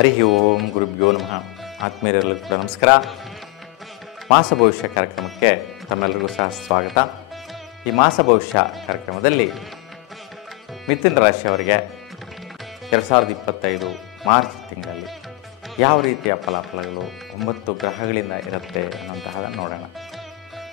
ಹರಿ ಓಂ ಗುರುಭ್ಯೋ ನಮಃ. ಆತ್ಮೀಯರೆಲ್ಲರಿಗೂ ಕೂಡ ನಮಸ್ಕಾರ. ಮಾಸ ಭವಿಷ್ಯ ಕಾರ್ಯಕ್ರಮಕ್ಕೆ ತಮ್ಮೆಲ್ಲರಿಗೂ ಸಹ ಸ್ವಾಗತ. ಈ ಮಾಸ ಭವಿಷ್ಯ ಕಾರ್ಯಕ್ರಮದಲ್ಲಿ ಮಿಥುನ ರಾಶಿಯವರಿಗೆ 2025 ಮಾರ್ಚ್ ತಿಂಗಳಲ್ಲಿ ಯಾವ ರೀತಿಯ ಫಲಾಫಲಗಳು 9 ಗ್ರಹಗಳಿಂದ ಇರುತ್ತೆ ಅನ್ನೋಂತಹದನ್ನು ನೋಡೋಣ.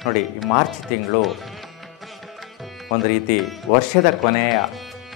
ನೋಡಿ, ಈ ಮಾರ್ಚ್ ತಿಂಗಳು ಒಂದು ರೀತಿ ವರ್ಷದ ಕೊನೆಯ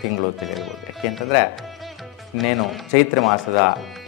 ತಿಂಗಳು ಅಂತ ಹೇಳ್ಬೋದು. ಯಾಕೆ ಅಂತಂದರೆ ಇನ್ನೇನು ಚೈತ್ರ ಮಾಸದ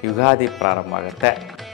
ಯುಗಾದಿ ಪ್ರಾರಂಭ ಆಗುತ್ತೆ.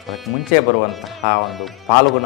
ಅದಕ್ಕೆ ಮುಂಚೆ ಬರುವಂತಹ ಒಂದು ಫಾಲ್ಗುಣ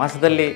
ಮಾಸದಲ್ಲಿ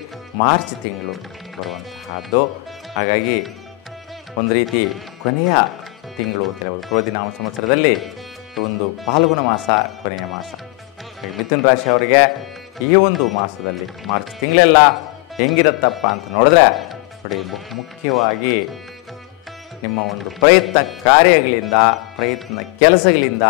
ಮಾರ್ಚ್ ತಿಂಗಳು ಬರುವಂತಹದ್ದು. ಹಾಗಾಗಿ ಒಂದು ರೀತಿ ಕೊನೆಯ ತಿಂಗಳು ಅಂತ ಹೇಳ್ಬೋದು. ಕ್ರೋಧಿನಾಮ ಸಂವತ್ಸರದಲ್ಲಿ ಒಂದು ಫಾಲ್ಗುಣ ಮಾಸ ಕೊನೆಯ ಮಾಸ. ಮಿಥುನ ರಾಶಿಯವರಿಗೆ ಈ ಒಂದು ಮಾಸದಲ್ಲಿ ಮಾರ್ಚ್ ತಿಂಗಳೆಲ್ಲ ಹೆಂಗಿರುತ್ತಪ್ಪ ಅಂತ ನೋಡಿದ್ರೆ ನೋಡಿ, ಮುಖ್ಯವಾಗಿ ನಿಮ್ಮ ಒಂದು ಪ್ರಯತ್ನ ಕಾರ್ಯಗಳಿಂದ, ಪ್ರಯತ್ನ ಕೆಲಸಗಳಿಂದ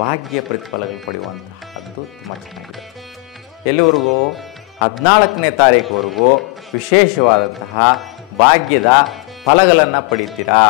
ಭಾಗ್ಯ ಪ್ರತಿಫಲಗಳು ಪಡೆಯುವಂತಹದ್ದು ತುಂಬ ಚೆನ್ನಾಗಿದೆ. ಎಲ್ಲಿವರೆಗೂ 14ನೇ ತಾರೀಕುವರೆಗೂ ವಿಶೇಷವಾದಂತಹ ಭಾಗ್ಯದ ಫಲಗಳನ್ನು ಪಡಿತೀರಾ.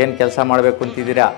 ಏನು ಕೆಲಸ ಮಾಡಬೇಕು ಅಂತಿದ್ದೀರಾ,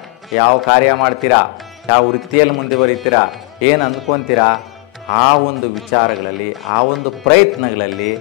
ಯಾವ ಕಾರ್ಯ ಮಾಡ್ತೀರಾ, ಯಾವ ವೃತ್ತಿಯಲ್ಲಿ ಮುಂದುವರಿತೀರಾ, ಏನು ಅಂದ್ಕೊತೀರಾ, ಆ ಒಂದು ವಿಚಾರಗಳಲ್ಲಿ, ಆ ಒಂದು ಪ್ರಯತ್ನಗಳಲ್ಲಿ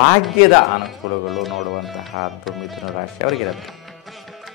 ಭಾಗ್ಯದ ಅನುಕೂಲಗಳು ನೋಡುವಂತಹದ್ದು ಮಿಥುನ ರಾಶಿಯವರಿಗಿರುತ್ತೆ.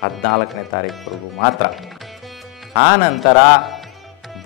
14ನೇ ತಾರೀಕುವರೆಗೂ ಮಾತ್ರ. ಆ ನಂತರ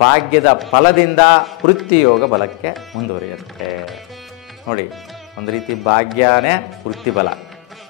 ಭಾಗ್ಯದ ಫಲದಿಂದ ವೃತ್ತಿಯೋಗ ಬಲಕ್ಕೆ ಮುಂದುವರಿಯುತ್ತೆ. ನೋಡಿ, ಒಂದು ರೀತಿ ಭಾಗ್ಯನೇ ವೃತ್ತಿ ಬಲ.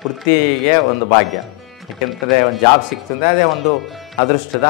ವೃತ್ತಿಗೆ ಒಂದು ಭಾಗ್ಯ, ಏಕೆಂದರೆ ಒಂದು ಜಾಬ್ ಸಿಕ್ತಂದರೆ ಅದೇ ಒಂದು ಅದೃಷ್ಟದ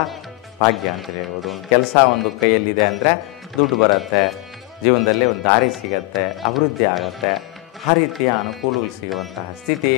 ಭಾಗ್ಯ ಅಂತ ಹೇಳ್ಬೋದು. ಒಂದು ಕೆಲಸ ಒಂದು ಕೈಯಲ್ಲಿದೆ ಅಂದರೆ ದುಡ್ಡು ಬರುತ್ತೆ, ಜೀವನದಲ್ಲಿ ಒಂದು ದಾರಿ ಸಿಗತ್ತೆ, ಅಭಿವೃದ್ಧಿ ಆಗುತ್ತೆ. ಆ ರೀತಿಯ ಅನುಕೂಲಗಳು ಸಿಗುವಂತಹ ಸ್ಥಿತಿ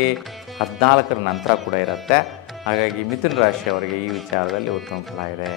14ರ ನಂತರ ಕೂಡ ಇರುತ್ತೆ. ಹಾಗಾಗಿ ಮಿಥುನ ರಾಶಿಯವರಿಗೆ ಈ ವಿಚಾರದಲ್ಲಿ ಉತ್ತಮ ಫಲ ಇದೆ.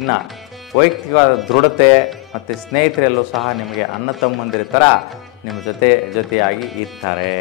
ಇನ್ನು ವೈಯಕ್ತಿಕವಾದ ದೃಢತೆ ಮತ್ತು ಸ್ನೇಹಿತರೆಲ್ಲೂ ಸಹ ನಿಮಗೆ ಅಣ್ಣ ತಮ್ಮಂದಿರ ಥರ ನಿಮ್ಮ ಜೊತೆಯಾಗಿ ಇರ್ತಾರೆ.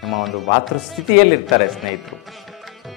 ನಿಮ್ಮ ಒಂದು ಮಾತೃಸ್ಥಿತಿಯಲ್ಲಿರ್ತಾರೆ ಸ್ನೇಹಿತರು,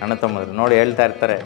ಅಣ್ಣ ತಮ್ಮಂದರು. ನೋಡಿ, ಹೇಳ್ತಾ ಇರ್ತಾರೆ,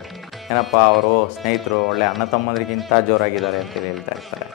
ಏನಪ್ಪ ಅವರು ಸ್ನೇಹಿತರು ಒಳ್ಳೆ ಅಣ್ಣ ತಮ್ಮಂದರಿಗಿಂತ ಜೋರಾಗಿದ್ದಾರೆ ಅಂತೇಳಿ ಹೇಳ್ತಾ ಇರ್ತಾರೆ.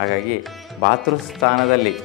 ಹಾಗಾಗಿ ಭಾತೃಸ್ಥಾನದಲ್ಲಿ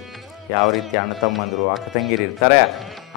ಯಾವ ರೀತಿ ಅಣ್ಣ ತಮ್ಮಂದರು ಅಕ್ಕ ತಂಗಿರು ಇರ್ತಾರೆ,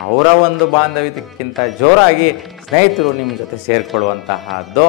ಅವರ ಒಂದು ಬಾಂಧವ್ಯಕ್ಕಿಂತ ಜೋರಾಗಿ ಸ್ನೇಹಿತರು ನಿಮ್ಮ ಜೊತೆ ಸೇರಿಕೊಳ್ಳುವಂತಹದ್ದು.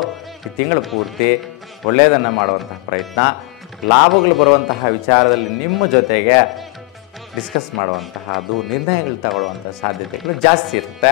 ಈ ತಿಂಗಳು ಪೂರ್ತಿ ಒಳ್ಳೆಯದನ್ನು ಮಾಡುವಂತಹ ಪ್ರಯತ್ನ, ಲಾಭಗಳು ಬರುವಂತಹ ವಿಚಾರದಲ್ಲಿ ನಿಮ್ಮ ಜೊತೆಗೆ ಡಿಸ್ಕಸ್ ಮಾಡುವಂತಹದ್ದು, ನಿರ್ಣಯಗಳು ತಗೊಳ್ಳುವಂಥ ಸಾಧ್ಯತೆಗಳು ಜಾಸ್ತಿ ಇರುತ್ತೆ.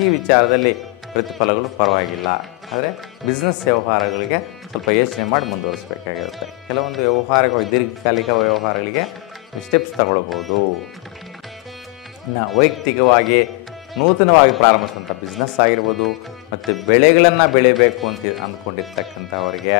ಈ ವಿಚಾರದಲ್ಲಿ ಪ್ರತಿಫಲಗಳು ಪರವಾಗಿಲ್ಲ. ಆದರೆ ಬಿಸ್ನೆಸ್ ವ್ಯವಹಾರಗಳಿಗೆ ಸ್ವಲ್ಪ ಯೋಚನೆ ಮಾಡಿ ಮುಂದುವರಿಸಬೇಕಾಗಿರುತ್ತೆ. ಕೆಲವೊಂದು ವ್ಯವಹಾರಗಳು, ದೀರ್ಘಕಾಲಿಕ ವ್ಯವಹಾರಗಳಿಗೆ ಸ್ಟೆಪ್ಸ್ ತಗೊಳ್ಬೋದು. ಇನ್ನು ವೈಯಕ್ತಿಕವಾಗಿ ನೂತನವಾಗಿ ಪ್ರಾರಂಭಿಸುವಂಥ ಬಿಸ್ನೆಸ್ ಆಗಿರ್ಬೋದು, ಮತ್ತು ಬೆಳೆಗಳನ್ನು ಬೆಳಿಬೇಕು ಅಂತ ಅಂದ್ಕೊಂಡಿರ್ತಕ್ಕಂಥವರಿಗೆ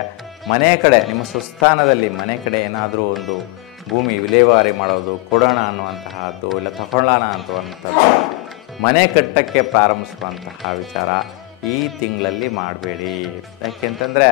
ಮನೆ ಕಡೆ, ನಿಮ್ಮ ಸ್ವಸ್ಥಾನದಲ್ಲಿ ಮನೆ ಕಡೆ ಏನಾದರೂ ಒಂದು ಭೂಮಿ ವಿಲೇವಾರಿ ಮಾಡೋದು, ಕೊಡೋಣ ಅನ್ನುವಂತಹದ್ದು, ಇಲ್ಲ ತಗೊಳ್ಳೋಣ ಅಂತುವಂಥದ್ದು, ಮನೆ ಕಟ್ಟಕ್ಕೆ ಪ್ರಾರಂಭಿಸುವಂತಹ ವಿಚಾರ ಈ ತಿಂಗಳಲ್ಲಿ ಮಾಡಬೇಡಿ. ಯಾಕೆಂತಂದರೆ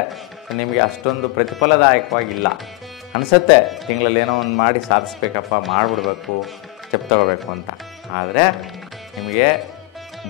ನಿಮಗೆ ಅಷ್ಟೊಂದು ಪ್ರತಿಫಲದಾಯಕವಾಗಿಲ್ಲ ಅನಿಸುತ್ತೆ. ತಿಂಗಳಲ್ಲಿ ಏನೋ ಒಂದು ಮಾಡಿ ಸಾಧಿಸ್ಬೇಕಪ್ಪ, ಮಾಡಿಬಿಡ್ಬೇಕು, ಸ್ಟೆಪ್ ತಗೋಬೇಕು ಅಂತ. ಆದರೆ ನಿಮಗೆ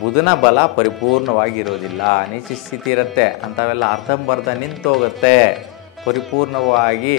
ಬುಧನ ಬಲ ಪರಿಪೂರ್ಣವಾಗಿ ಇರೋದಿಲ್ಲ, ನೀಚ ಸ್ಥಿತಿ ಇರುತ್ತೆ. ಅಂಥವೆಲ್ಲ ಅರ್ಧಂಬರ್ಧ ನಿಂತೋಗುತ್ತೆ, ಪರಿಪೂರ್ಣವಾಗಿ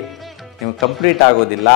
ನೀವು ಕಂಪ್ಲೀಟ್ ಆಗೋದಿಲ್ಲ.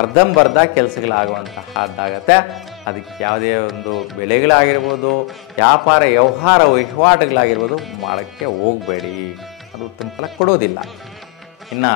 ಅರ್ಧಂಬರ್ಧ ಕೆಲಸಗಳಾಗುವಂತಹದ್ದಾಗತ್ತೆ. ಅದಕ್ಕೆ ಯಾವುದೇ ಒಂದು ಬೆಳೆಗಳಾಗಿರ್ಬೋದು, ವ್ಯಾಪಾರ ವಹಿವಾಟುಗಳಾಗಿರ್ಬೋದು ಮಾಡೋಕ್ಕೆ ಹೋಗಬೇಡಿ, ಅದು ಉತ್ತಮ ಫಲ ಕೊಡೋದಿಲ್ಲ. ಇನ್ನು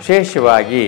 ವಿಶೇಷವಾಗಿ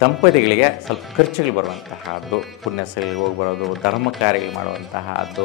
ದಂಪತಿಗಳಿಗೆ ಸ್ವಲ್ಪ ಖರ್ಚುಗಳು ಬರುವಂತಹದ್ದು, ಪುಣ್ಯಸ್ಥಳಗಳಿಗೆ ಹೋಗಿ ಬರೋದು, ಧರ್ಮ ಕಾರ್ಯಗಳು ಮಾಡುವಂತಹದ್ದು,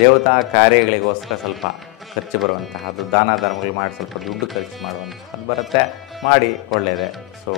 ದೇವತಾ ಕಾರ್ಯಗಳಿಗೋಸ್ಕರ ಸ್ವಲ್ಪ ಖರ್ಚು ಬರುವಂತಹದ್ದು, ದಾನ ಧರ್ಮಗಳು ಮಾಡಿ ಸ್ವಲ್ಪ ದುಡ್ಡು ಖರ್ಚು ಮಾಡುವಂತಹದ್ದು ಬರುತ್ತೆ. ಮಾಡಿ, ಒಳ್ಳೆಯದೇ. ಸೊ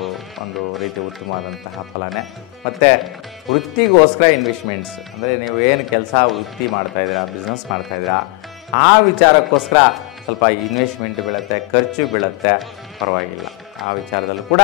ಒಂದು ರೀತಿ ಉತ್ತಮವಾದಂತಹ ಫಲನೇ. ಮತ್ತು ವೃತ್ತಿಗೋಸ್ಕರ ಇನ್ವೆಸ್ಟ್ಮೆಂಟ್ಸ್, ಅಂದರೆ ನೀವು ಏನು ಕೆಲಸ ವೃತ್ತಿ ಮಾಡ್ತಾಯಿದ್ದೀರಾ, ಬಿಸ್ನೆಸ್ ಮಾಡ್ತಾಯಿದ್ದೀರಾ, ಆ ವಿಚಾರಕ್ಕೋಸ್ಕರ ಸ್ವಲ್ಪ ಇನ್ವೆಸ್ಟ್ಮೆಂಟ್ ಬೀಳುತ್ತೆ, ಖರ್ಚು ಬೀಳುತ್ತೆ, ಪರವಾಗಿಲ್ಲ. ಆ ವಿಚಾರದಲ್ಲೂ ಕೂಡ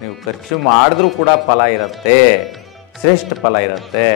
ನೀವು ಖರ್ಚು ಮಾಡಿದ್ರೂ ಕೂಡ ಫಲ ಇರುತ್ತೆ, ಶ್ರೇಷ್ಠ ಫಲ ಇರುತ್ತೆ,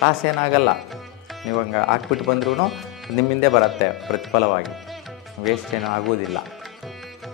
ಲಾಸ್ ಏನಾಗಲ್ಲ. ನೀವು ಹಂಗೆ ಹಾಕ್ಬಿಟ್ಟು ಬಂದ್ರೂ ನಿಮ್ಮಿಂದೆ ಬರುತ್ತೆ ಪ್ರತಿಫಲವಾಗಿ, ವೇಸ್ಟ್ ಏನೂ ಆಗೋದಿಲ್ಲ.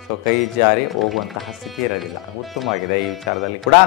ಸೊ ಕೈ ಜಾರಿ ಹೋಗುವಂತಹ ಸ್ಥಿತಿ ಇರೋದಿಲ್ಲ. ಉತ್ತಮವಾಗಿದೆ. ಈ ವಿಚಾರದಲ್ಲಿ ಕೂಡ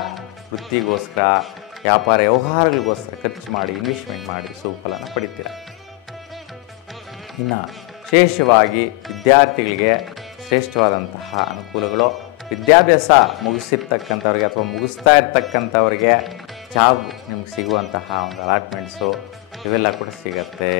ವೃತ್ತಿಗೋಸ್ಕರ, ವ್ಯಾಪಾರ ವ್ಯವಹಾರಗಳಿಗೋಸ್ಕರ ಖರ್ಚು ಮಾಡಿ, ಇನ್ವೆಸ್ಟ್ಮೆಂಟ್ ಮಾಡಿ ಸುಫಲನ ಪಡಿತೀರ. ಇನ್ನು ವಿಶೇಷವಾಗಿ ವಿದ್ಯಾರ್ಥಿಗಳಿಗೆ ಶ್ರೇಷ್ಠವಾದಂತಹ ಅನುಕೂಲಗಳು, ವಿದ್ಯಾಭ್ಯಾಸ ಮುಗಿಸಿರ್ತಕ್ಕಂಥವ್ರಿಗೆ ಅಥವಾ ಮುಗಿಸ್ತಾ ಇರ್ತಕ್ಕಂಥವ್ರಿಗೆ ಜಾಬ್ ನಿಮ್ಗೆ ಸಿಗುವಂತಹ ಒಂದು ಅಲಾಟ್ಮೆಂಟ್ಸು ಇವೆಲ್ಲ ಕೂಡ ಸಿಗುತ್ತೆ.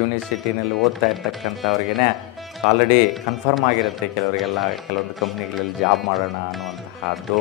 ಯೂನಿವರ್ಸಿಟಿನಲ್ಲಿ ಓದ್ತಾ ಇರ್ತಕ್ಕಂಥವ್ರಿಗೆ ಆಲ್ರೆಡಿ ಕನ್ಫರ್ಮ್ ಆಗಿರುತ್ತೆ ಕೆಲವರಿಗೆಲ್ಲ, ಕೆಲವೊಂದು ಕಂಪ್ನಿಗಳಲ್ಲಿ ಜಾಬ್ ಮಾಡೋಣ ಅನ್ನುವಂತಹದ್ದು.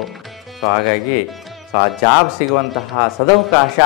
ಸೊ ಹಾಗಾಗಿ ಆ ಜಾಬ್ ಸಿಗುವಂತಹ ಸದವಕಾಶ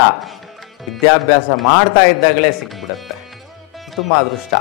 ವಿದ್ಯಾಭ್ಯಾಸ ಮಾಡ್ತಾ ಇದ್ದಾಗಲೇ ಸಿಕ್ಬಿಡುತ್ತೆ. ತುಂಬ ಅದೃಷ್ಟ.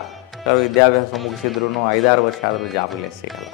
ಕೆಲವರು ವಿದ್ಯಾಭ್ಯಾಸ ಮುಗಿಸಿದ್ರೂ 5-6 ವರ್ಷ ಆದರೂ ಜಾಬ್ಗಳೇ ಸಿಗಲ್ಲ.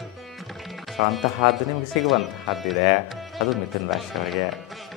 ಸೊ ಅಂತಹದ್ದು ನಿಮಗೆ ಸಿಗುವಂತಹದ್ದಿದೆ. ಅದು ಮಿಥುನ ರಾಶಿಯವರಿಗೆ.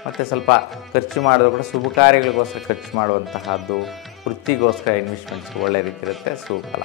ಮತ್ತು ಸ್ವಲ್ಪ ಖರ್ಚು ಮಾಡಿದ್ರು ಕೂಡ ಶುಭ ಕಾರ್ಯಗಳಿಗೋಸ್ಕರ ಖರ್ಚು ಮಾಡುವಂತಹದ್ದು, ವೃತ್ತಿಗೋಸ್ಕರ ಇನ್ವೆಸ್ಟ್ಮೆಂಟ್ಸ್ ಒಳ್ಳೆ ರೀತಿ ಇರುತ್ತೆ. ಸುಫಲ,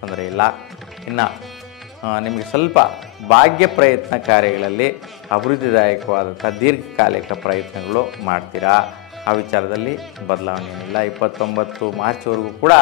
ತೊಂದರೆ ಇಲ್ಲ. ಇನ್ನು ನಿಮಗೆ ಸ್ವಲ್ಪ ಭಾಗ್ಯ ಪ್ರಯತ್ನ ಕಾರ್ಯಗಳಲ್ಲಿ ಅಭಿವೃದ್ಧಿದಾಯಕವಾದಂಥ ದೀರ್ಘಕಾಲಿಕ ಪ್ರಯತ್ನಗಳು ಮಾಡ್ತೀರಾ. ಆ ವಿಚಾರದಲ್ಲಿ ಬದಲಾವಣೆ ಏನಿಲ್ಲ. 29 ಮಾರ್ಚ್ವರೆಗೂ ಕೂಡ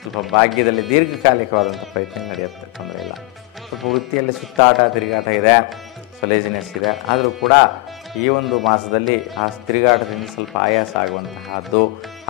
ಸ್ವಲ್ಪ ಭಾಗ್ಯದಲ್ಲಿ ದೀರ್ಘಕಾಲಿಕವಾದಂಥ ಪ್ರಯತ್ನ ನಡೆಯುತ್ತೆ, ತೊಂದರೆ ಇಲ್ಲ. ಸ್ವಲ್ಪ ವೃತ್ತಿಯಲ್ಲಿ ಸುತ್ತಾಟ ತಿರುಗಾಟ ಇದೆ, ಲೇಜಿನೆಸ್ ಇದೆ. ಆದರೂ ಕೂಡ ಈ ಒಂದು ಮಾಸದಲ್ಲಿ ಆ ತಿರುಗಾಟದಿಂದ ಸ್ವಲ್ಪ ಆಯಾಸ ಆಗುವಂತಹದ್ದು,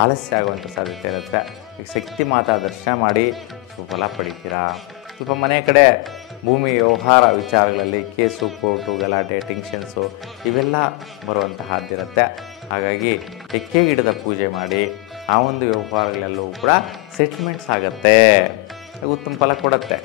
ಆಲಸ್ಯ ಆಗುವಂಥ ಸಾಧ್ಯತೆ ಇರುತ್ತೆ. ಈಗ ಶಕ್ತಿ ಮಾತಾ ದರ್ಶನ ಮಾಡಿ ಸುಫಲ ಪಡಿತೀರಾ. ಸ್ವಲ್ಪ ಮನೆ ಕಡೆ ಭೂಮಿ ವ್ಯವಹಾರ ವಿಚಾರಗಳಲ್ಲಿ ಕೇಸು, ಕೋರ್ಟು, ಗಲಾಟೆ, ಟೆನ್ಷನ್ಸು ಇವೆಲ್ಲ ಬರುವಂತಹದ್ದಿರುತ್ತೆ. ಹಾಗಾಗಿ ಎಕ್ಕೆ ಗಿಡದ ಪೂಜೆ ಮಾಡಿ ಆ ಒಂದು ವ್ಯವಹಾರಗಳೆಲ್ಲವೂ ಕೂಡ ಸೆಟ್ಲ್ಮೆಂಟ್ಸ್ ಆಗುತ್ತೆ, ಉತ್ತಮ ಫಲ ಕೊಡುತ್ತೆ.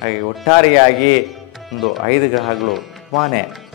ಹಾಗೆ ಒಟ್ಟಾರೆಯಾಗಿ ಒಂದು 5 ಗ್ರಹಗಳು ತುಂಬಾ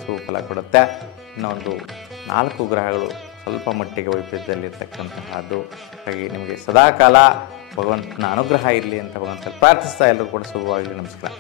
ಸುಫಲ ಕೊಡುತ್ತೆ. ಇನ್ನೊಂದು 4 ಗ್ರಹಗಳು ಸ್ವಲ್ಪ ಮಟ್ಟಿಗೆ ವೈಪರೀತ್ಯದಲ್ಲಿರ್ತಕ್ಕಂತಹದ್ದು. ಹಾಗೆ ನಿಮಗೆ ಸದಾಕಾಲ ಭಗವಂತನ ಅನುಗ್ರಹ ಇರಲಿ ಅಂತ ಭಗವಂತ ಪ್ರಾರ್ಥಿಸ್ತಾ ಎಲ್ಲರೂ ಕೂಡ ಶುಭವಾಗಲಿ. ನಮಸ್ಕಾರ.